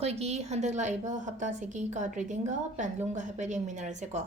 ꯑꯩꯈꯣꯏꯒꯤ ꯍꯟꯗꯛ ꯂꯥꯛꯏꯕ ꯍꯞꯇꯥꯁꯤꯒꯤ ꯀꯥꯔꯗ ꯔꯤꯗꯤꯡꯒ ꯄꯦꯟꯂꯨꯝꯒ ꯍꯥꯏꯐꯦꯠ ꯌꯦꯡꯃꯤꯟꯅꯔꯁꯦꯀꯣ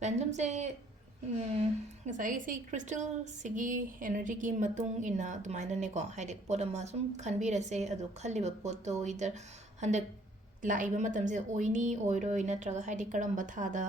ꯄꯦꯟꯂꯨꯝꯁꯦ ꯉꯁꯥꯏꯒꯤ ꯀ꯭ꯔꯤꯁꯇꯜꯁꯤꯒꯤ एनर्जी मतुंग इना अदुमाइननेको हाइदि पोट अमा सुम खनबिरसे अदु खल्लिबा पोटो इदर हंदक लाइबा मतमसे ओइनी ओइरोइ नत्रगा हाइदि करंबा थादा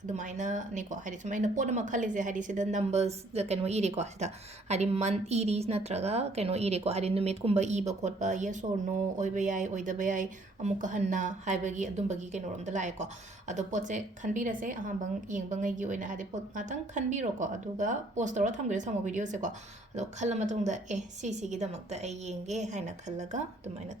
अदुमाइना नेको हाइदि सुमाइना पोट अमा खल्लिसे हाइदि सिदा नंबर्स द केनो इरेको सिदा हाइदि मंथ इरि नत्रगा केनो इरेको हाइदि नुमित कुंबा इबा खोटबा यस और नो ओइबा याइ ओइदबा याइ अमुक हन्ना हाइबगी अदुंबगी केनो रोमदा लाएको अदो पोटसे खनबिरसे अहाबंग येंबंगैगी ओइना हाइदि पोट नातंग खनबिरोको अदुगा पोस्ट तौरा थमबिरो समो वीडियोसेको अदो खल्ला मतुंगदा सिसिगिदमक्ता ऐ येंगे हाइना खल्लगा अदुमाइना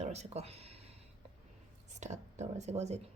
तौरसेको स्टार्ट तौरसेको हजिक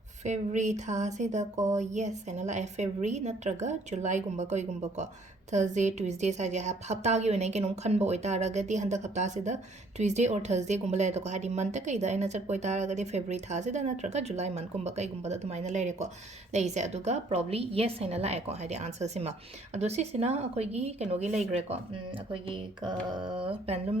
फेब्रुवरी था को येस है लाए फेब्रुवरी नत्रगा जुलाई गुंबा कोई गुंबा को थर्सडे ट्यूसडे साजे हफ्ता की होने के नों खनबो ओइतारगति हंदक हफ्ता सिदा ट्यूसडे और थर्सडे गुंबा ले तो हादि मंथ कइदा एना चट पोइतारगति फेब्रुवरी था सिदा नत्रगा जुलाई मंथ गुंबा कई गुंबा द तुमाइना लेरेको लेइसे अदुगा प्रोबब्ली येस है लाए को हादि आंसर सिमा अदो सिसिना अखोइगी केनोगी लेग्रे को अखोइगी पेंडुलम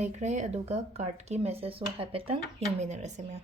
लेग्रे अदुगा कार्ड की मेसेज सो हैपेतंग येमिनरसे में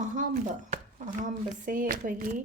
अहमबसे अखोइगी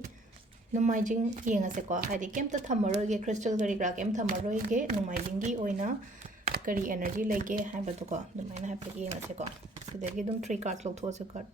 नुमाइजिंग येंगसेको हाइदि केमता थमरोगे क्रिस्टल गरीग्रा केम थमरोगे नुमाइजिंगी ओइना करी एनर्जी लेगे हाइबतुको दुमाइना हाइपेट येंगसेको सिदगी दुम 3 कार्ड लोथोसे कार्ड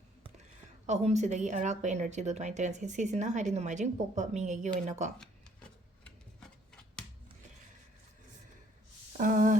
अहुम सिदगी अराकपा एनर्जी दो 20 सिसिना हाइदि नुमाइजिंग पोपा मिंगेगी ओइनाको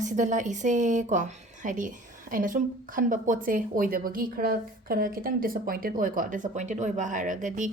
सिदला इसे को हाइदि अना सूम खनब पोटे ओइदबगी खरा खरा कितंग डिसअपॉइंटेड ओइको डिसअपॉइंटेड ओइबा हारगदी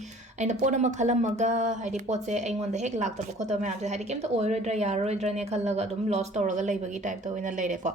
अना पोट अमा खलमगा हाइदि पोटे अइंगोंदा हेक लाक्तब खोतब मैम हाइदि केमता ओइरोइद्रा यारोइद्रा ने खलगा दुम लॉस तौरगा लेबगी टाइप तो ओइना लेरेको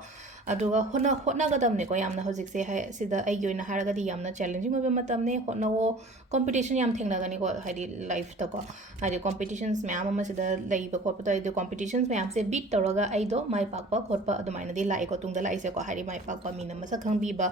अदुगा होनागदमनेको यामना हजिकसे हाइ सिदा अइगी ओइना हारगदी यामना चैलेंजिंग ओइबा मतमने होनावो कंपटीशन याम थेंगनागनिको हाइदि लाइफ तको हाइदि कंपटीशंस मैम अमा सिदा लेइबा खोपतो आइदो कंपटीशंस मैम से बीट तौरगा आइदो माइ पाकपा खोटपा अदुमाइना दि लाइको तुंगदा लाइसेको हाइदि माइ पाकपा मीना मसा खंगबीबा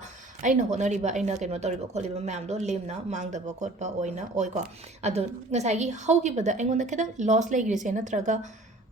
अइना होनरिबा अइना केनो तौरिबा खोलिबा मैम दो लेमना मांगदबा खोटपा ओइना ओइको अदु ngसाइगी हौगिबदा अइंगोंदा खितंग लॉस लेग्रिसे नत्रगा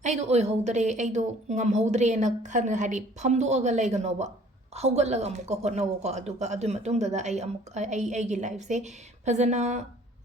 अइदो ओइहौदरे अइदो ngamहौदरे ना खन हाइदि फमदोगा लेगनोबा हौगतलगा अमुक होटनवको अदुगा अदु मतुंगदा अइ अमुक अइगी लाइफ से फजना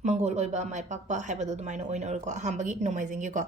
मंगोल ओइबा माइ पाकपा हाइबदो दुमाइना ओइना ओरको अहामबगी नोमाइजिंगी को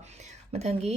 मथंगी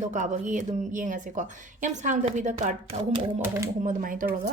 दोकाबगी अदुम येंगासेको याम सांगदबिदा कार्ड अहुम अहुम अहुम अहुम अदुमाइन तौरगा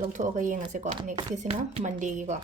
लौथोगा येंगासेको नेक्स्ट किसिना मंडे की को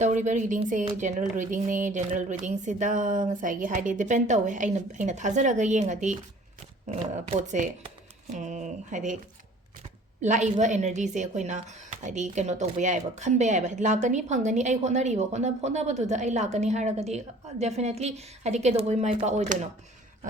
तौरीबा रीडिंग से जनरल रीडिंग ने जनरल रीडिंग सिदा ngसाइगी हाइदि डिपेंड तौवे अइना थाजरगा येंगादि पोटसे हाइदि लाइबा एनर्जी से अखोइना हाइदि केनो तौबा याइबा खनबा याइबा लाकनी फंगनी अइ होनरिबा होनबदुदा अइ लाकनी हारगदि डेफिनेटली हाइदि केदोबोइ माइपा ओइदोनो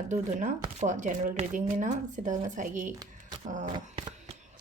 अदुदुना को जनरल रीडिंग नेना सिदा ngसाइगी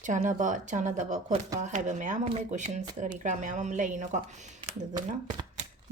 चानबा चानदबा खोटपा हाइबा मैम अमे क्वेश्चंस करिग्रा मैम अम लेइनको अदुदुना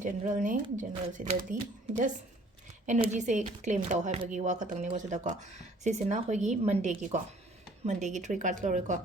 जनरल ने जनरल सिददी जस्ट एनर्जी से क्लेम तौ हाइबगी वा खतंगने को सिदा को सिसिना होगी मंडे की को मंडे की 3 कार्ड तौरे को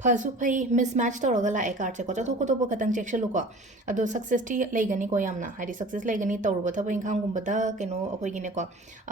फसु फै मिसमैच तौरगा लाए कार्ड से को चथो को तो खतंग चेक्सलुको अदो सक्सेस टी लेगनी को यामना हाइदि सक्सेस लेगनी तौरबो थब इंखांग गुंबदा केनो अखोइगिने को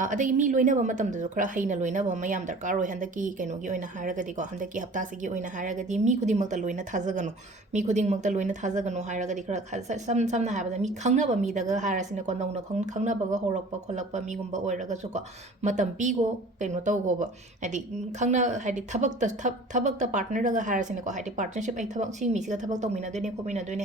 अदई मी लोइनबा मतम दो खरा हैना लोइनबा मयाम दरकार ओइ हंदकी केनोगी ओइना हारगदी को हंदकी हप्ता सिगी ओइना हारगदी मी खुदिंग मक्ता लोइना थाजगनो मी खुदिंग मक्ता लोइना थाजगनो हारगदी खरा समना हाबदा मी खंगनबा मी दगा हारसिने को नौना खंगनबगा होरकपा खोलकपा मी गुंबा ओइरगा सुको मतम पीगो केनो तौगोबा हाइदि खंगना हाइदि थबकता पार्टनर दगा हारसिने को हाइदि पार्टनरशिप आई थबक सिंग मिसिगा थबक तौमिनादोने खोमिनादोने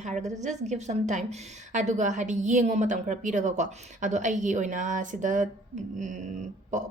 हारगा जस्ट गिव सम टाइम अदुगा हाइदि येंगो मतम खरा पीरगा को अदो आइगी ओइना सिदा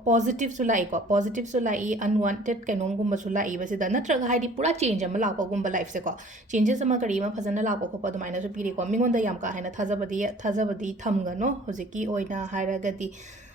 पॉजिटिव सु लाई को पॉजिटिव सु लाई अनवांटेड केनोंगुम सु लाई बसिदा नत्रगा हाइदि पूरा चेंज अमा लाको गुंबा लाइफ से को चेंजेस अमा करी अमा फजना लाको खोपा दुमाइना सु पीरे को मिंगोंदा याम का हैना थाजबदी थमगनो होजिकी ओइना हारगदी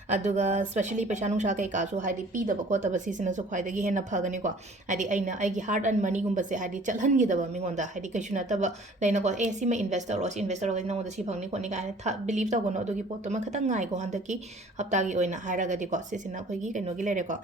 ꯑꯗꯨꯒ ꯁ꯭ꯄꯦꯁꯤꯌಲಿ ꯄꯩꯁꯥ ꯅꯨꯡꯁꯥ ꯀꯩꯀꯥꯁꯨ ꯍꯥꯏꯗꯤ ꯄꯤꯗꯕ ꯈꯣꯠꯇꯕ ꯁꯤꯁꯤꯅꯁꯨ ꯈ꯭ꯋꯥꯏꯗꯒꯤ ꯍꯦꯟꯅ ꯐꯒꯅꯤꯀꯣ ꯍꯥꯏꯗꯤ ꯑꯩꯅ ꯑꯩꯒꯤ ꯍꯥꯔꯠ ꯑꯟ ꯃꯅꯤꯒꯨꯝꯕꯁꯦ ꯍꯥꯏꯗꯤ ꯆꯠꯍꯟꯈꯤꯗꯕ ꯃꯤꯉꯣꯟꯗ ꯍꯥꯏꯗꯤ ꯀꯩꯁꯨ ꯅꯠꯇꯕ ꯂꯩꯅꯀꯣ ꯑꯦ ꯁꯤꯃ ꯏꯟꯚꯦꯁ ꯇꯧꯔꯣ ꯁꯤ ꯏꯟꯚꯦꯁ ꯇꯧꯔꯒꯗꯤ ꯅꯉꯣꯟꯗ ꯁꯤ ꯐꯪꯅꯤ ꯈꯣꯠꯅꯤ ꯀꯥꯏꯅ ꯕꯤꯂꯤꯞ ꯇꯧꯒꯅꯣ ꯑꯗꯨꯒꯤ ꯄꯣꯠꯇꯨꯃ ꯈꯤꯇꯪ ꯉꯥꯏꯀꯣ ꯍꯟꯗꯛꯀꯤ ꯍꯞꯇꯥꯒꯤ ꯑꯣꯏꯅ ꯍꯥꯏꯔꯒꯗꯤꯀꯣ ꯁꯤꯁꯤꯅ ꯑꯩꯈꯣꯏꯒꯤ ꯀꯩꯅꯣꯒꯤ ꯂꯩꯔꯦꯀꯣ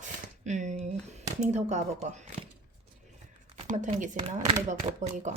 ꯅꯤꯡꯊꯧꯀꯥꯕꯀꯣ ꯃꯊꯪꯒꯤꯁꯤꯅ ꯂꯩꯕꯥꯛꯄꯣꯛꯄꯒꯤꯀꯣ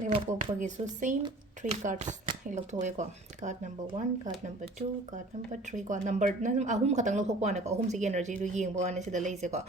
ꯂꯩꯕꯥꯛꯄꯣꯛꯄꯒꯤꯁꯨ ꯁꯦꯝ 3 cards ꯑꯩ ꯂꯧꯊꯣꯛꯑꯦꯀꯣ card number 1 card number 2 card number 3 ꯀꯣ ꯅꯝꯕꯔꯅ ꯁꯨꯝ ꯑꯍꯨꯝ ꯈꯛꯇꯪ ꯂꯧꯊꯣꯛꯄ ꯋꯥꯅꯦꯀꯣ ꯑꯍꯨꯝꯁꯤꯒꯤ 에너지도 ꯌꯦꯡꯕ ꯋꯥꯅꯦ ꯁꯤꯗ ꯂꯩꯁꯦꯀꯣ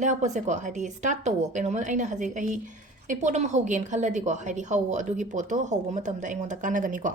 ꯂꯩꯕꯥꯛꯄꯣꯛꯄꯁꯦꯀꯣ ꯍꯥꯏꯗꯤ ꯁ꯭ꯇꯥꯔꯠ ꯇꯧꯋꯣ ꯀꯩꯅꯣꯃ ꯑꯩꯅ ꯍꯧꯖꯤꯛ ꯑꯩ ꯄꯣꯠ ꯑꯃ ꯍꯧꯒꯦꯅ ꯈꯜꯂꯗꯤꯀꯣ ꯍꯥꯏꯗꯤ ꯍꯧꯋꯣ ꯑꯗꯨꯒꯤ ꯄꯣꯠꯇꯣ ꯍꯧꯕ ꯃꯇꯝꯗ ꯑꯩꯉꯣꯟꯗ ꯀꯥꯟꯅꯒꯅꯤꯀꯣ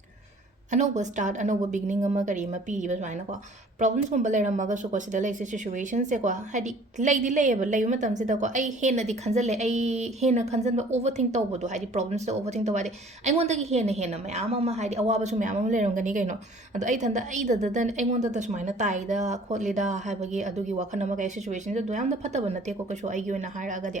ꯑꯅꯧꯕ ꯁ꯭ꯇꯥꯔꯠ ꯑꯅꯧꯕ ꯕꯤꯒꯤꯅꯤꯡ ꯑꯃ ꯀꯔꯤ ꯑꯃ ꯄꯤꯔꯤꯕ ꯁꯨꯃꯥꯏꯅꯀꯣ ꯄ꯭ꯔꯣꯕ꯭ꯂꯦꯝꯁꯀꯨꯝꯕ ꯂꯩꯔꯝꯃꯒꯁꯨꯀꯣ ꯁꯤꯗ ꯂꯩꯔꯤꯁꯦ ꯁꯤꯆꯨꯋꯦꯁꯟꯁꯦꯀꯣ ꯍꯥꯏꯗꯤ ꯂꯩꯗꯤ ꯂꯩꯌꯦꯕ ꯂꯩꯕ ꯃꯇꯝꯁꯤꯗꯀꯣ ꯑꯩ ꯍꯦꯟꯅꯗꯤ ꯈꯟꯖꯜꯂꯦ ꯑꯩ ꯍꯦꯟꯅ ꯈꯟꯖꯟꯕ ꯑꯣꯚꯔꯊꯤꯡ ꯇꯧꯕꯗꯣ ꯍꯥꯏꯗꯤ ꯄ꯭ꯔꯣꯕ꯭ꯂꯦꯝꯁꯇ ꯑꯣꯚꯔꯊꯤꯡ ꯇꯧꯕ ꯍꯥꯏꯗꯤ ꯑꯩꯉꯣꯟꯗꯒꯤ ꯍꯦꯟꯅ ꯃꯌꯥꯝ ꯑꯃ ꯍꯥꯏꯗꯤ ꯑꯋꯥꯕꯁꯨ ꯃꯌꯥꯝ ꯑꯃ ꯂꯩꯔꯝꯒꯅꯤ ꯀꯩꯅꯣ ꯑꯗꯣ ꯑꯩꯊꯟꯗ ꯑꯩꯗꯗ ꯑꯩꯉꯣꯟꯗꯗ ꯁꯨꯃꯥꯏꯅ ꯇꯥꯏꯗ ꯈꯣꯠꯂꯤꯗ ꯍꯥꯏꯕꯒꯤ ꯑꯗꯨꯒꯤ ꯋꯥꯈꯜ ꯑꯃ ꯀꯩ ꯁꯤꯆꯨꯋꯦꯁꯟꯁꯦ ꯑꯗꯨ ꯌꯥꯝꯅ ꯐꯠꯇꯕ ꯅꯠꯇꯦꯀꯣ ꯀꯩꯁꯨ ꯑꯩꯒꯤ ꯑꯣꯏꯅ ꯍꯥꯏꯔꯛꯑꯒꯗꯤ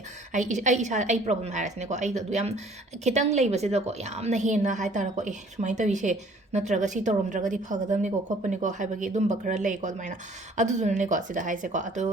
ꯑꯩ ꯏꯁꯥ ꯑꯩ ꯄ꯭ꯔꯣꯕ꯭ꯂꯦꯝ ꯍꯥꯏꯔꯁꯤꯅꯦꯀꯣ ꯑꯩꯗ ꯑꯗꯨ ꯌꯥꯝ ꯈꯤꯇꯪ ꯂꯩꯕꯁꯤꯗꯀꯣ ꯌꯥꯝꯅ ꯍꯦꯟꯅ ꯍꯥꯏꯇꯥꯔꯦꯀꯣ ꯁꯨꯃꯥꯏꯅ ꯇꯧꯔꯤꯁꯦ ꯅꯠꯇ꯭ꯔꯒ ꯁꯤ ꯇꯧꯔꯝꯗ꯭ꯔꯒꯗꯤ ꯐꯒꯗꯕꯅꯤꯀꯣ ꯈꯣꯠꯄꯅꯤꯀꯣ ꯍꯥꯏꯕꯒꯤ ꯑꯗꯨꯝꯕ ꯈꯔ ꯂꯩꯀꯣ ꯑꯗꯨꯃꯥꯏꯅ ꯑꯗꯨꯗꯨꯅꯅꯦꯀꯣ ꯁꯤꯗ ꯍꯥꯏꯁꯦꯀꯣ ꯑꯗꯣ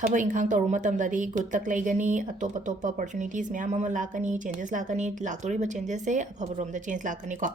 ꯊꯕꯛ ꯏꯪꯈꯥꯡ ꯇꯧꯔꯨ ꯃꯇꯝꯗꯗꯤ ꯒꯨꯗ ꯇꯛ ꯂꯩꯒꯅꯤ ꯑꯇꯣꯞ ꯑꯇꯣꯞꯄ ꯑꯣꯄꯣꯔꯆꯨꯅꯤꯇꯤꯁ ꯃꯌꯥꯝ ꯑꯃ ꯂꯥꯛꯀꯅꯤ ꯆꯦꯟꯖꯦꯁ ꯂꯥꯛꯀꯅꯤ ꯂꯥꯛꯇꯣꯔꯤꯕ ꯆꯦꯟꯖꯦꯁꯁꯦ ꯑꯐꯕꯔꯣꯝꯗ ꯆꯦꯟꯖ ꯂꯥꯛꯀꯅꯤꯀꯣ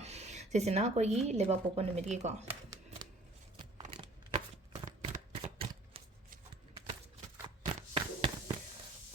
ꯁꯤꯁꯤꯅ ꯑꯩꯈꯣꯏꯒꯤ ꯂꯩꯕꯥꯛꯄꯣꯛꯄ ꯅꯨꯃꯤꯠꯀꯤꯀꯣ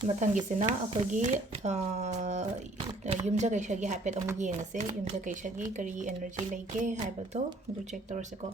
ꯃꯊꯪꯒꯤꯁꯤꯅ ꯑꯩꯈꯣꯏꯒꯤ ꯌꯨꯝꯖꯀꯩꯁꯒꯤ ꯍꯥꯏꯐꯦꯠ ꯑꯃꯨꯛ ꯌꯦꯡꯉꯁꯦ ꯌꯨꯝꯖꯀꯩꯁꯒꯤ ꯀꯔꯤ 에너지 ꯂꯩꯒꯦ ꯍꯥꯏꯕꯗꯣ ꯑꯗꯨ ꯆꯦꯛ ꯇꯧꯔꯁꯤꯀꯣ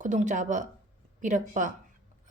ꯈꯨꯗꯣꯡꯆꯥꯕ ꯄꯤꯔꯛꯄ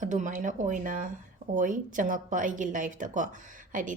ꯑꯗꯨꯃꯥꯏꯅ ꯑꯣꯏ ꯆꯪꯉꯛꯄ ꯑꯩꯒꯤ ꯂꯥꯏꯐꯇꯀꯣ ꯍꯥꯏꯗꯤ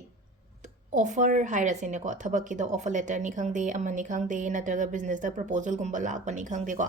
ꯑꯣꯐꯔ ꯍꯥꯏꯔꯁꯤꯅꯦꯀꯣ ꯊꯕꯛꯀꯤꯗ ꯑꯣꯐꯔ ꯂꯦꯇꯔꯅꯤ ꯈꯪꯗꯦ ꯑꯃꯅꯤ ꯈꯪꯗꯦ ꯅꯠꯇ꯭ꯔꯒ ꯕꯤꯖꯤꯅꯦꯁꯇ ꯄ꯭ꯔꯄꯣꯖꯜꯒꯨꯝꯕ ꯂꯥꯛꯄꯅꯤ ꯈꯪꯗꯦꯀꯣ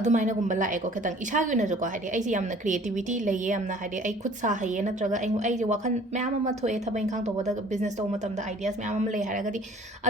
ꯑꯗꯨꯃꯥꯏꯅꯒꯨꯝꯕ ꯂꯥꯛꯑꯦꯀꯣ ꯈꯤꯇꯪ ꯏꯁꯥꯒꯤ ꯑꯣꯏꯅꯁꯨꯀꯣ ꯍꯥꯏꯗꯤ ꯑꯩꯁꯦ ꯌꯥꯝꯅ ꯀ꯭रिꯌꯦꯇꯤꯕꯤꯇꯤ ꯂꯩꯌꯦ ꯌꯥꯝꯅ ꯍꯥꯏꯗꯤ ꯑꯩ ꯈꯨꯠ ꯁꯥ ꯍꯩꯌꯦ ꯅꯠꯇ꯭ꯔꯒ ꯑꯩꯁꯦ ꯋꯥꯈꯜ ꯃꯌꯥꯝ ꯑꯃ ꯊꯣꯛꯑꯦ ꯊꯕꯛ ꯏꯪꯈꯥꯡ ꯇꯧꯕꯗ ꯕꯤꯖꯤꯅꯦꯁ ꯇꯧꯕ ꯃꯇꯝꯗ ꯑꯥꯏꯗꯤꯌꯥꯁ ꯃꯌꯥꯝ ꯑꯃ ꯂꯩ ꯍꯥꯏꯔꯒꯗꯤ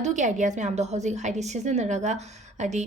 ꯑꯗꯨꯒꯤ ꯑꯥꯏꯗꯤꯌꯥꯁ ꯃꯌꯥꯝꯗꯣ ꯍꯧꯖꯤꯛ ꯍꯥꯏꯗꯤ ꯁꯤꯖꯤꯟꯅꯔꯒ ꯍꯥꯏꯗꯤ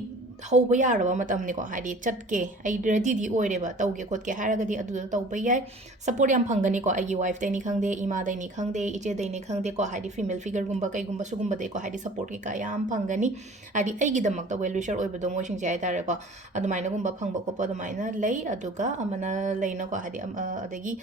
ꯍꯧꯕ ꯌꯥꯔꯕ ꯃꯇꯝꯅꯤꯀꯣ ꯍꯥꯏꯗꯤ ꯆꯠꯀꯦ ꯑꯩ ꯔꯦꯗꯤꯗꯤ ꯑꯣꯏꯔꯦꯕ ꯇꯧꯒꯦ ꯈꯣꯠꯀꯦ ꯍꯥꯏꯔꯒꯗꯤ ꯑꯗꯨꯗ ꯇꯧꯕ ꯌꯥꯏ ꯁꯞꯄꯣꯔꯠ ꯌꯥꯝ ꯐꯪꯒꯅꯤꯀꯣ ꯑꯩꯒꯤ ꯋꯥꯏꯐꯇꯩꯅꯤ ꯈꯪꯗꯦ ꯏꯃꯥꯗꯩꯅꯤ ꯈꯪꯗꯦ ꯏꯆꯦꯗꯩꯅꯤ ꯈꯪꯗꯦꯀꯣ ꯍꯥꯏꯗꯤ ꯐꯤꯃꯦꯜ ꯐꯤꯒꯔꯒꯨꯝꯕ ꯀꯩꯒꯨꯝꯕ ꯁꯤꯒꯨꯝꯕꯗꯩꯀꯣ ꯍꯥꯏꯗꯤ ꯁꯞꯄꯣꯔꯠ ꯀꯩꯀꯥ ꯌꯥꯝ ꯐꯪꯒꯅꯤ ꯍꯥꯏꯗꯤ ꯑꯩꯒꯤꯗꯃꯛꯇ ꯋꯦꯜ ꯋꯤꯁꯔ ꯑꯣꯏꯕꯗꯣ ꯃꯣꯏꯁꯤꯡꯁꯦ ꯍꯥꯏꯇꯥꯔꯦꯀꯣ ꯑꯗꯨꯃꯥꯏꯅꯒꯨꯝꯕ ꯐꯪꯕ ꯈꯣꯠꯄ ꯑꯗꯨꯃꯥꯏꯅ ꯂꯩ ꯑꯗꯨꯒ ꯑꯃꯅ ꯂꯩꯅꯀꯣ ꯍꯥꯏꯗꯤ ꯑꯗꯒꯤ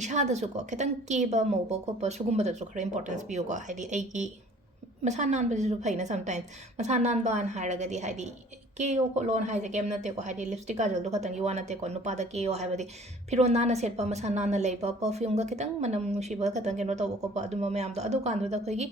ꯏꯁꯥꯗꯁꯨꯀꯣ ꯈꯤꯇꯪ ꯀꯦꯕ ꯃꯧꯕ ꯈꯣꯠꯄ ꯁꯤꯒꯨꯝꯕꯗꯁꯨ ꯈꯔ ꯏꯝꯄꯣꯔꯇꯦꯟꯁ ꯄꯤꯌꯨꯀꯣ ꯍꯥꯏꯗꯤ ꯑꯩꯒꯤ ꯃꯁꯥ ꯅꯥꯟꯕꯁꯤꯁꯨ ꯐꯩꯅ ꯁꯝꯇꯥꯏꯝꯁ ꯃꯁꯥ ꯅꯥꯟꯕꯅ ꯍꯥꯏꯔꯒꯗꯤ ꯍꯥꯏꯗꯤ ꯀꯦꯌꯣ ꯈꯣꯠꯂꯣꯅ ꯍꯥꯏꯁꯦ ꯀꯩꯝ ꯅꯠꯇꯦꯀꯣ ꯍꯥꯏꯗꯤ ꯂꯤꯞꯁꯇꯤꯛ ꯀꯥꯖꯜꯗꯣ ꯈꯛꯇꯪꯒꯤ ꯋꯥ ꯅꯠꯇꯦꯀꯣ ꯅꯨꯄꯥꯗ ꯀꯦꯌꯣ ꯍꯥꯏꯕꯗꯤ ꯐꯤꯔꯣꯟ ꯅꯥꯟꯅ ꯁꯦꯠꯄ ꯃꯁꯥ ꯅꯥꯟꯅ ꯂꯩꯕ ꯄꯔꯐ꯭ꯌꯨꯝꯒ ꯈꯤꯇꯪ ꯃꯅꯝ ꯅꯨꯡꯁꯤꯕ ꯈꯤꯇꯪ ꯀꯩꯅꯣ ꯇꯧꯕ ꯈꯣꯠꯄ ꯑꯗꯨꯝꯕ ꯃꯌꯥꯝꯗꯣ ꯑꯗꯨꯀꯥꯟꯗꯨꯗ ꯑꯩꯈꯣꯏꯒꯤ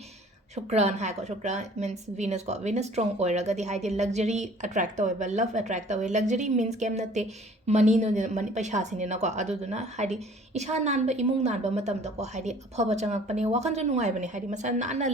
ꯁꯨꯀ꯭ꯔꯥꯟ ꯍꯥꯏꯀꯣ ꯁꯨꯀ꯭ꯔꯥ ꯃꯤꯟꯁ ꯚꯤꯅꯁ ꯀꯣ ꯚꯤꯅꯁ ꯁ꯭ꯇ꯭ꯔꯣꯡ ꯑꯣꯏꯔꯒꯗꯤ ꯍꯥꯏꯗꯤ ꯂꯛꯖꯔꯤ ꯑꯦꯇ꯭ꯔꯦꯛ ꯇꯧꯋꯦꯕ ꯂꯚ ꯑꯦꯇ꯭ꯔꯦꯛ ꯇꯧꯋꯦ ꯂꯛꯖꯔꯤ ꯃꯤꯟꯁ ꯀꯩꯝ ꯅꯠꯇꯦ ꯃꯅꯤ ꯄꯩꯁꯥꯁꯤꯅꯤꯅꯀꯣ ꯑꯗꯨꯗꯨꯅ ꯍꯥꯏꯗꯤ ꯏꯁꯥ ꯅꯥꯟꯕ ꯏꯃꯨꯡ ꯅꯥꯟꯕ ꯃꯇꯝꯗꯀꯣ ꯍꯥꯏꯗꯤ ꯑꯐꯕ ꯆꯪꯉꯛꯄꯅꯦ ꯋꯥꯈꯟꯁꯨ ꯅꯨꯡꯉꯥꯏꯕꯅꯦ ꯍꯥꯏꯗꯤ ꯃꯁꯥ ナꯟꯅ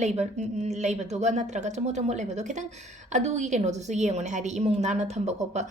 ꯂꯩꯕꯗꯨꯒ ꯅꯠꯇ꯭ꯔꯒ ꯆꯃꯣꯠ ꯂꯩꯕꯗꯣ ꯈꯤꯇꯪ ꯑꯗꯨꯒꯤ ꯀꯩꯅꯣꯗꯨꯁꯨ ꯌꯦꯡꯉꯨꯅꯦ ꯍꯥꯏꯗꯤ ꯏꯃꯨꯡ ꯅꯥꯟꯅ ꯊꯝꯕ ꯈꯣꯠꯄ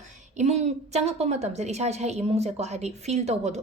ꯏꯃꯨꯡ ꯆꯪꯉꯛꯄ ꯃꯇꯝꯁꯤꯗ ꯏꯁꯥ ꯏꯃꯨꯡꯁꯦꯀꯣ ꯍꯥꯏꯗꯤ ꯐꯤꯜ ꯇꯧꯕꯗꯣ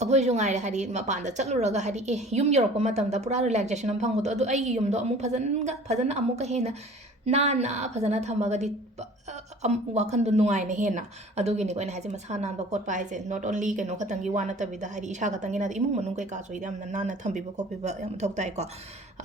ꯑꯩꯈꯣꯏꯁꯨ ꯉꯥꯏꯔꯦ ꯍꯥꯏꯗꯤ ꯃꯄꯥꯟꯗ ꯆꯠꯂꯨꯔꯒ ꯍꯥꯏꯗꯤ ꯌꯨꯝ ꯌꯧꯔꯛꯄ ꯃꯇꯝꯗ ꯄꯨꯔꯥ ꯔꯤꯂꯦꯛꯁꯦꯁꯟ ꯑꯃ ꯐꯪꯕꯗꯣ ꯑꯗꯨ ꯑꯩꯒꯤ ꯌꯨꯝꯗꯣ ꯑꯃꯨꯛ ꯐꯖꯅ ꯑꯃꯨꯛꯀ ꯍꯦꯟꯅ ꯅꯥꯟꯅ ꯐꯖꯅ ꯊꯝꯃꯒꯗꯤ ꯋꯥꯈꯟꯗꯣ ꯅꯨꯡꯉꯥꯏꯅ ꯍꯦꯟꯅ ꯑꯗꯨꯒꯤꯅꯤꯀꯣ ꯑꯩꯅ ꯍꯥꯏꯁꯦ ꯃꯁꯥ ꯅꯥꯟꯕ ꯈꯣꯠꯄ ꯍꯥꯏꯁꯦ ꯅꯣꯠ ꯑꯣꯟꯂꯤ ꯀꯩꯅꯣ ꯈꯛꯇꯪꯒꯤ ꯋꯥ ꯅꯠꯇꯕꯤꯗ ꯍꯥꯏꯗꯤ ꯏꯁꯥ ꯈꯛꯇꯪꯒꯤ ꯅꯠꯇꯦ ꯏꯃꯨꯡ ꯃꯅꯨꯡ ꯀꯩꯀꯥꯁꯨ ꯌꯥꯝꯅ ꯅꯥꯟꯅ ꯊꯝꯕꯤꯕ ꯈꯣꯠꯄꯤꯕ ꯌꯥꯝ ꯃꯊꯧ ꯇꯥꯏꯀꯣ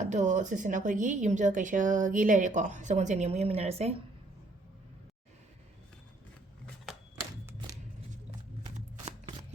ꯑꯗꯣ ꯁꯤꯁꯤꯅ ꯑꯩꯈꯣꯏꯒꯤ ꯌꯨꯝꯖꯀꯩꯁꯒꯤ ꯂꯩꯔꯦꯀꯣ ꯁꯒꯣꯜꯁꯦꯟꯒꯤ ꯑꯃꯨꯛ ꯌꯦꯡꯃꯤꯟꯅꯔꯁꯦ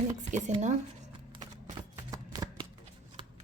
ꯅꯦꯛꯁꯀꯤꯁꯤꯅ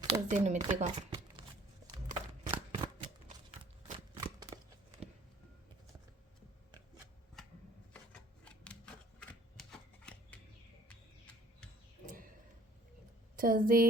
ꯊꯔꯁꯗꯦ ꯅꯨꯃꯤꯠꯀꯤꯀꯣ ꯊꯔꯁꯗꯦ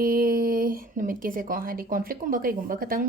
ꯅꯨꯃꯤꯠꯀꯤꯁꯦꯀꯣ ꯍꯥꯏꯗꯤ ꯀꯣꯟꯐ꯭ꯂꯤꯛꯀꯨꯝꯕ ꯀꯩꯒꯨꯝꯕ ꯈꯤꯇꯪ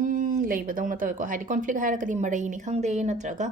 ꯂꯩꯕꯗꯧꯅ ꯇꯧꯋꯦꯀꯣ ꯍꯥꯏꯗꯤ ꯀꯣꯟꯐ꯭ꯂꯤꯛ ꯍꯥꯏꯔꯒꯗꯤ ꯃꯔꯩꯅꯤ ꯈꯪꯗꯦ ꯅꯠꯇ꯭ꯔꯒ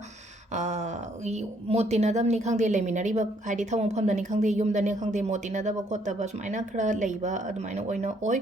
ꯃꯣꯠ ꯇꯤꯟꯅꯗꯕꯅꯤ ꯈꯪꯗꯦ ꯂꯩꯃꯤꯟꯅꯔꯤꯕ ꯍꯥꯏꯗꯤ ꯊꯕꯛ ꯃꯐꯝꯗꯅꯤ ꯈꯪꯗꯦ ꯌꯨꯝꯗꯅꯤ ꯈꯪꯗे ꯃꯣꯠ ꯇꯤꯟꯅꯗꯕ ꯈꯣꯠꯇꯕ ꯁꯨꯃꯥꯏꯅ ꯈꯔ ꯂꯩꯕ ꯑꯗꯨꯃꯥꯏꯅ ꯑꯣꯏꯅ ꯑꯣꯏ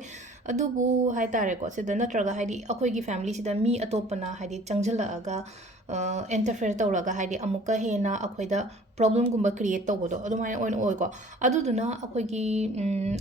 ꯑꯗꯨꯕꯨ ꯍꯥꯏꯇꯥꯔꯦꯀꯣ ꯁꯤꯗ ꯅꯠꯇ꯭ꯔꯒ ꯍꯥꯏꯗꯤ ꯑꯩꯈꯣꯏꯒꯤ ꯐꯦꯃꯤꯂꯤꯁꯤꯗ ꯃꯤ ꯑꯇꯣꯞꯄꯅ ꯍꯥꯏꯗꯤ ꯆꯪꯁꯤꯜꯂꯛꯑꯒ ꯏꯟꯇꯔꯐꯤꯌꯔ ꯇꯧꯔꯒ ꯍꯥꯏꯗꯤ ꯑꯃꯨꯛꯀ ꯍꯦꯟꯅ ꯑꯩꯈꯣꯏꯗ ꯄ꯭ꯔꯣꯕ꯭ꯂꯦꯝꯒꯨꯝꯕ ꯀ꯭ꯔꯤꯌꯦꯠ ꯇꯧꯕꯗꯣ ꯑꯗꯨꯃꯥꯏꯅ ꯑꯣꯏꯅ ꯑꯣꯏꯀꯣ ꯑꯗꯨꯗꯨꯅ ꯑꯩꯈꯣꯏꯒꯤ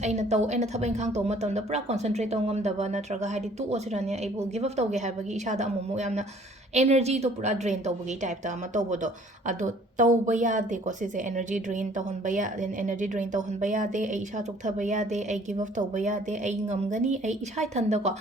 ꯑꯩꯅ ꯊꯕꯛ ꯏꯪꯈꯥꯡ ꯇꯧꯕ ꯃꯇꯝꯗ ꯄꯨꯔꯥ ꯀꯣꯟꯁꯦꯟꯇ꯭ꯔꯦꯠ ꯇꯧ ꯉꯝꯗꯕ ꯅꯠꯇ꯭ꯔꯒ ꯍꯥꯏꯗꯤ ꯇꯣꯛꯑꯁꯤꯔꯅꯦ ꯑꯩꯕꯨ ꯒꯤꯞ ꯑꯞ ꯇꯧꯒꯦ ꯍꯥꯏꯕꯒꯤ ꯏꯁꯥꯗ ꯑꯃꯨꯛ ꯌꯥꯝꯅ ꯑꯦꯅꯔꯖꯤꯗꯣ ꯄꯨꯔꯥ ꯗ꯭ꯔꯦꯟ ꯇꯧꯕꯒꯤ ꯇꯥꯏꯞꯇ ꯑꯃ ꯇꯧꯕꯗꯣ ꯑꯗꯣ ꯇꯧꯕ ꯌꯥꯗꯦꯀꯣ ꯁꯤꯁꯦ ꯑꯦꯅꯔꯖꯤ ꯗ꯭ꯔꯦꯟ ꯇꯧꯍꯟꯕ ꯑꯦꯅꯔꯖꯤ ꯗ꯭ꯔꯦꯟ ꯇꯧꯍꯟꯕ ꯌꯥꯗꯦ ꯑꯩ ꯏꯁꯥ ꯆꯣꯛꯊꯕ ꯌꯥꯗꯦ ꯑꯩ ꯒꯤꯞ ꯑꯞ ꯇꯧꯕ ꯌꯥꯗꯦ ꯑꯩ ꯉꯝꯒꯅꯤ ꯑꯩ ꯏꯁꯥ ꯏꯊꯟꯗꯀꯣ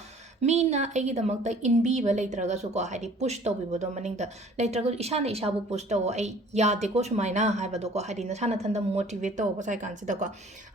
ꯃꯤꯅ ꯑꯩꯒꯤꯗꯃꯛꯇ ꯏꯟꯕꯤꯕ ꯂꯩꯇ꯭ꯔꯒꯁꯨꯀꯣ ꯍꯥꯏꯗꯤ ꯄꯨꯁ ꯇꯧꯕꯤꯕꯗꯣ ꯃꯅꯤꯡꯗ ꯂꯩꯇ꯭ꯔꯒꯁꯨ ꯏꯁꯥꯅ ꯏꯁꯥꯕꯨ ꯄꯨꯁ ꯇꯧꯋꯣ ꯑꯩ ꯌꯥꯗꯦꯀꯣ ꯁꯨꯃꯥꯏꯅ ꯍꯥꯏꯕꯗꯣꯀꯣ ꯍꯥꯏꯗꯤ ꯅꯁꯥ ꯅꯊꯟꯗ ꯃꯣꯇꯤꯚꯦꯠ ꯇꯧꯕ ꯁꯥꯏꯀꯥꯟꯁꯤꯗꯀꯣ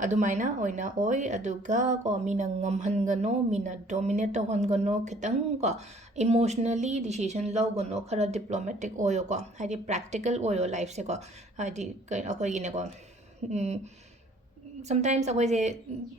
ꯑꯗꯨꯃꯥꯏꯅ ꯑꯣꯏꯅ ꯑꯣꯏ ꯑꯗꯨꯒ ꯀꯣ ꯃꯤꯅ ꯉꯝꯍꯟꯒꯅꯣ ꯃꯤꯅ ꯗꯣꯃꯤꯅꯦꯠ ꯇꯧꯍꯟꯒꯅꯣ ꯈꯤꯇꯪ ꯀꯣ ꯏꯃꯣꯁꯅꯦꯜꯂꯤ ꯗꯤꯁꯤꯖꯟ ꯂꯧꯒꯅꯣ ꯈꯔ ꯗꯤꯄ꯭ꯂꯣꯃꯦꯇꯤꯛ ꯑꯣꯏꯌꯣꯀꯣ ꯍꯥꯏꯗꯤ ꯄ꯭ꯔꯦꯛꯇꯤꯀꯦꯜ ꯑꯣꯏꯌꯣ ꯂꯥꯏꯐꯁꯦꯀꯣ ꯍꯥꯏꯗꯤ ꯑꯩꯈꯣꯏꯒꯤꯅꯦꯀꯣ ꯁꯝꯇꯥꯏꯝꯁ ꯑꯩꯈꯣꯏꯁꯦ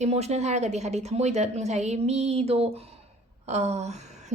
ꯏꯃꯣꯁꯅꯦꯜ ꯍꯥꯏꯔꯒꯗꯤ ꯍꯥꯏꯗꯤ ꯊꯃꯣꯏꯗ ꯉꯁꯥꯏꯒꯤ ꯃꯤꯗꯣ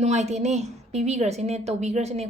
ꯅꯨꯡꯉꯥꯏꯇꯦꯅꯦ ꯄꯤꯕꯤꯈ꯭ꯔꯁꯤꯅꯦ ꯇꯧꯕꯤꯈ꯭ꯔꯁꯤꯅꯦ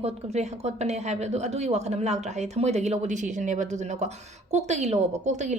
ꯈꯣꯠꯄꯅꯦ ꯍꯥꯏꯕ ꯑꯗꯨꯒꯤ ꯋꯥꯈꯜ ꯑꯃ ꯂꯥꯛꯇ꯭ꯔꯥ ꯍꯥꯏꯗꯤ ꯊꯃꯣꯏꯗꯒꯤ ꯂꯧꯕ ꯗꯤꯁꯤꯖꯟꯅꯦꯕ ꯑꯗꯨꯗꯨꯅꯀꯣ ꯀꯣꯛꯇꯒꯤ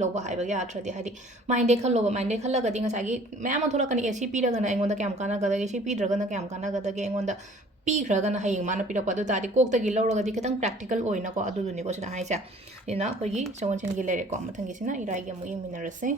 ꯂꯧꯕ ꯍꯥꯏꯕꯒꯤ ꯑꯥꯔꯊ꯭ꯔꯗꯤ ꯍꯥꯏꯗꯤ ꯃꯥꯏꯟꯗꯩ ꯈꯜꯂꯣꯕ ꯃꯥꯏꯟꯗꯩ ꯈꯜꯂꯒꯗꯤ ꯉꯁꯥꯏꯒꯤ ꯃꯌꯥꯝ ꯑꯃ ꯊꯣꯛꯂꯛꯀꯅꯤ ꯑꯦ ꯁꯤ ꯄꯤꯔꯒꯅ ꯑꯩꯉꯣꯟꯗ ꯀꯌꯥꯝ ꯀꯥꯟꯅꯒꯗꯒꯦ ꯁꯤ ꯄꯤꯗ꯭ꯔꯒꯅ ꯀꯌꯥꯝ ꯀꯥꯟꯅꯒꯗꯒꯦ ꯑꯩꯉꯣꯟꯗ ꯄꯤꯈ꯭ꯔꯒꯅ ꯍꯌꯦꯡ ꯃꯥꯅ ꯄꯤꯔꯛꯄ ꯑꯗꯨ ꯇꯥꯔꯗꯤ ꯀꯣꯛꯇꯒꯤ ꯂꯧꯔꯒꯗꯤ ꯈꯤꯇꯪ ꯄ꯭ꯔꯦꯛꯇꯤꯀꯦꯜ ꯑꯣꯏꯅꯀꯣ ꯑꯗꯨꯗꯨꯅꯤꯀꯣ ꯁꯤꯗ ꯍꯥꯏꯁꯦ ꯑꯗꯨꯅ ꯑꯩꯈꯣꯏꯒꯤ ꯁꯒꯣꯜꯁꯦꯟꯒꯤ ꯂꯩꯔꯦꯀꯣ ꯃꯊꯪꯒꯤꯁꯤꯅ ꯏꯔꯥꯏꯒꯤ ꯑꯃꯨꯛ ꯌꯦꯡꯃꯤꯟꯅꯔꯁꯦ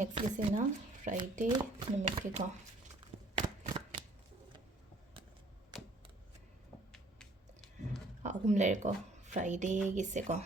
नेक्स्ट फ्राइडे निमित्त को अहम लेको फ्राइडे गिसे को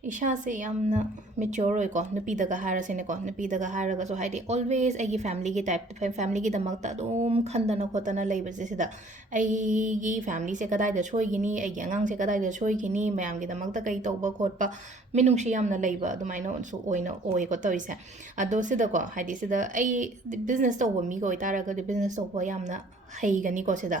इशासे यामना मेच्योर होइको नुपीदगा हारसेनेको नुपीदगा हारगसो हाइदि ऑलवेज एगी फैमिली की टाइप फैमिली की दमकता अदुम खंदना खोतना लेबसे सिदा एगी फैमिली से कदाइदा सोइगिनी एगी अंगांग से कदाइदा सोइगिनी मयाम की दमकता कई तौबा खोटपा मिनुंगशी यामना लेबा अदुमाइना सु ओइना ओइको तोइसे अदो सिदाको हाइदि सिदा एई बिजनेस तौबा मी को इतारगदि बिजनेस तौबा यामना हेइगनी को सिदा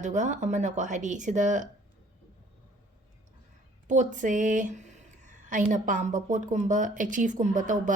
अदुगा अमनाको हाइदि सिदा पोटसे अना पाब पोटकुब एचीव तब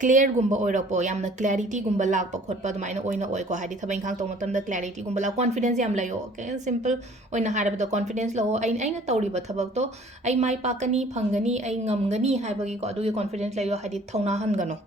क्लियर ओरपो यामना क्लैरिटी लाप खोप अदुमाइको हाइदि थबक इंखांग तौब मतमदा क्लैरिटी ला कॉन्फिडेंस याम लयो सिंपल ओइना हारबदा कॉन्फिडेंस लो अइना तौरिबा थबकतो अइ माइ पाकनी फंगनी अइ ngमगनी हाइबगिको अदुगी कॉन्फिडेंस लयो हाइदि थौना हनगनो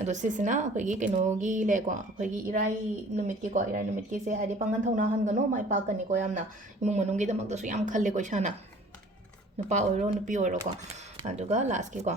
अदो सिसिना अखोगी केनोगी लेको अखोगी इराई नुमित से हाइदि पंगन थौना हनगनो माइ पाकनी को यामना इमुंग मनुंगी दमकदसु याम खल्ले को इसाना नुपा ओइरो नुपी ओइरो को अदुगा लास्ट की को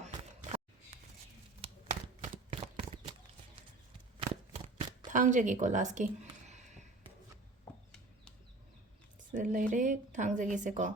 थांजगी को लास्ट की से लेरे थांजगी से को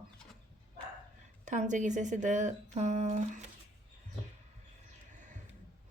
थांजगी से सिदा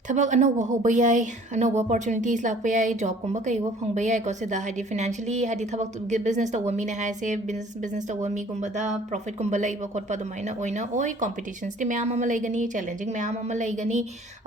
थबक अनौब होब याय अनौब अपॉर्चुनिटीज लाप याय जॉब कुंबा कईबो फंगबा याय को सिदा हाइदि फाइनेंशियली हाइदि थबक बिजनेस तौब मीने हाइसे बिजनेस तौब मी कुंबदा प्रॉफिट कुंबा लैबा खोटपा दुमाइना ओइना ओइ कॉम्पिटिशन्स ति मयाम अमा लैगनी चैलेंजिंग मयाम अमा लैगनी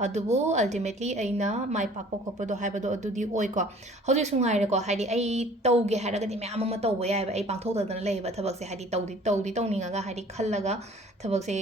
अदुबो अल्टीमेटली अइना माइ पाकपा खोपदो हाइबदो अदुदि ओइ को हौजे सुंगाइरे को हाइदि अइ तौगे हारगदि मयाम अमा तौबा यायबा अइ पांथोक्तदना लैबा थबक से हाइदि तौनिंगागा हाइदि खल्लगा थबक से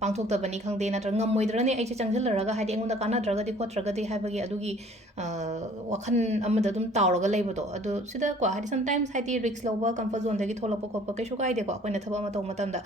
पांथोक्तबनी खंगदे नत्र ngमोइद्रने अइसे चंगजलरगा हाइदि एंगोंदा कानाद्रगदि खोत्रगदि हाइबगी अदुगी वखन अमदा दुम तावरगा लैबदो अदु सिदा को हाइदि समटाइम्स हाइदि रिस्क लौबा कंफर्ट जोन दगी थोलपा खोपा कैसु काइदे को अखोइना थबक अमा तौ मतमदा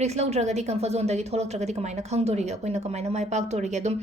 रिस्क लौद्रगदि कंफर्ट जोन दगी थोलक्त्रगदि कमाइना खंगदोरिगे अखोइना कमाइना माइ पाकदोरिगे दुम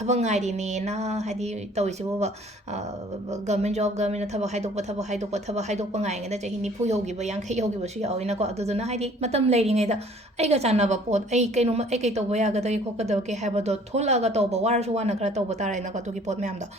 थबक गाइरिने ना हाइदि तौइसिबोबा गवर्नमेंट जॉब गवर्नमेंट थबक हाइदोकपा गाइङेदा चहि 90 यौगिबा 50 यौगिबसु याविना को अदुदना हाइदि मतम लैरिङेदा अइगा चानबा पोट अइ कैनोमा अइ कै तौबा यागदगे खोकदगे हाइबदो थोलगा तौबा वारसु वाना खरा तौबा ताराइना को अदुगी पोट म्यामदा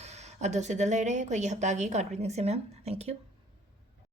अदु सिदा लेरे अखोइगी हप्तागी कार्ड रीडिंग से मैम थैंक यू